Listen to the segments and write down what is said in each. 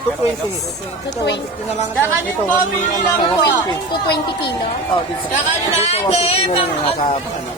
220. 220. Kakanin po, bili lang po. 220 kilo. Oh, dito. Kakanin Dito, 150 na lang yung nasa, ano.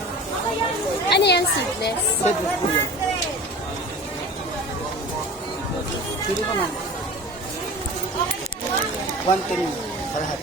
Ano yan, seedless? Seedless po yan. Pili ka man. 110 sa lahat.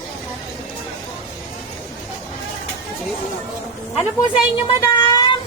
Ano po sa inyo, madam?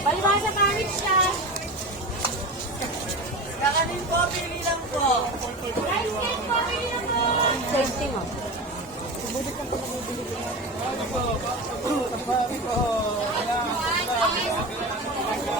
Palibasa pamit siya. Kakanin po, bili lang po. Tasting, oh.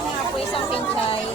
Nga po isang pinchay.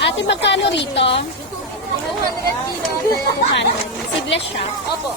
Ate, magkano rito? 200 kilo. 200. Seedless siya? Opo.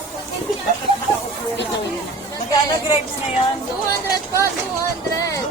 Dito yun. Magkano grapes na yan? 200 po, 200.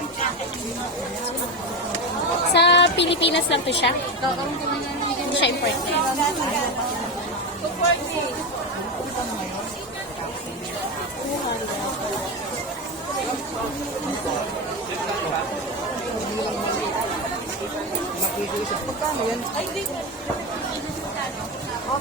Sa Pilipinas lang to siya? Kakaroon ko na yan. Hindi siya imported. 240. Pagkano yan? Ay, hindi.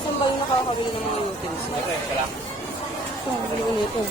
Saan ba yung nakakabili ng mga utensils? Ito, bili ko nito.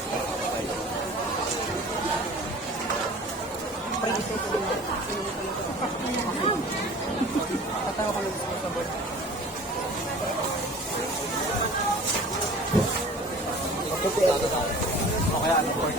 Tatawa ka lang sa sabon. Okay, ano po?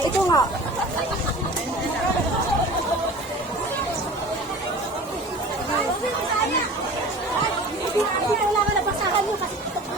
Ito nga. Kailangan na basahan mo kasi ito ko.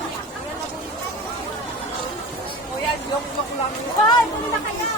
Kuya, yung makulang. Ay, muli na kaya.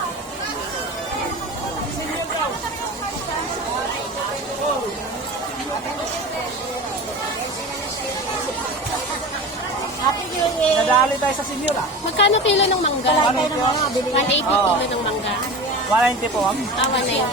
Happy New Year. Nadali tayo sa senior ah. Magkano kilo ng mangga? 180 kilo ng mangga. 190 po ma'am. Ah, 190.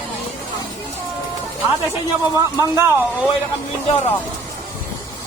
Ate sa inyo po mangga oh. Uwi na kami Mindoro.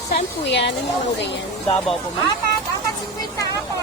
Saan po yan? Anong mangga yan? Davao po ma'am. Apat 50 ako.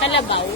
Kalabaw?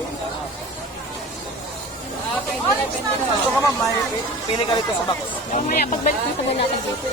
Gusto ko ma'am, may pili ka rito sa box. Mamaya, pagbalik mo pag natin dito.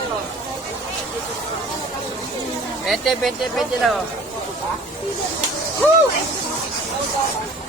20 na.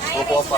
Opo pa.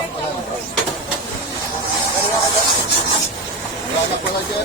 Wala na pala dyan.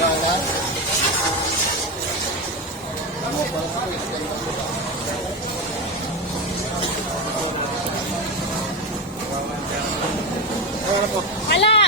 Wala na.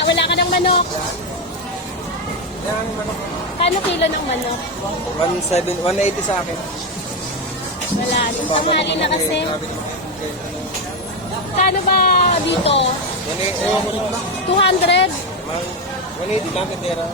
Wala ka ng manok. Yan, manok. Kano kilo ng manok? 180 sa akin. Wala. Tanghali na kasi. Kano ba dito? 200. 180 lang katera.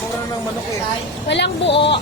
Sura ng manok eh. Walang buo.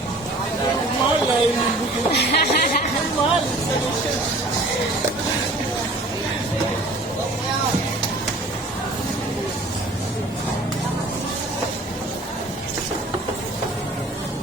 Mahal.